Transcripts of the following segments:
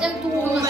Bizim tuğumuz.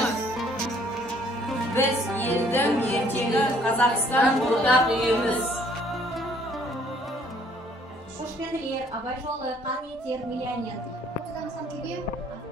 Biz eldim yetini Қазақстан ortak uyumuz. Көшпенділер, абай жолы, комментер, миллионер. Отыздан астам тілге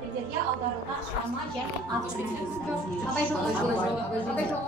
тілдерге аударылған шығарма және абай жолы.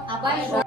Абай жолы.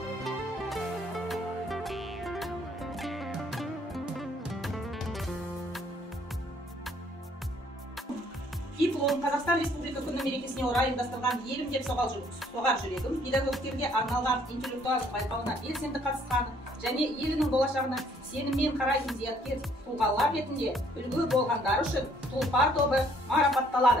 Диплом Қазақстан Республика күні мерекесіне орай ұйымдастырылған елім деп соғар жүрегім педагогтерге арналған интеллектуалдық байқауына белсенді қатысқан және елінің болашағына сеніммен қарайтын зияткер тұлғалар ретінде үлгі болғандар үшін тұлпар тобы марапатталады.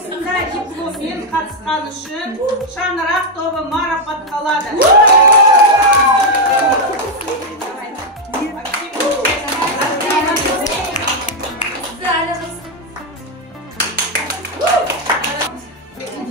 Осындай дипломмен қатысқан үшін шаңырақ тобы марапатталады.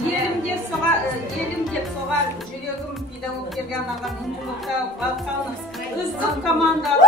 Елім деп соғар жүрегім педагогтерге арналған интеллектуалдық байқауының үздік командасы.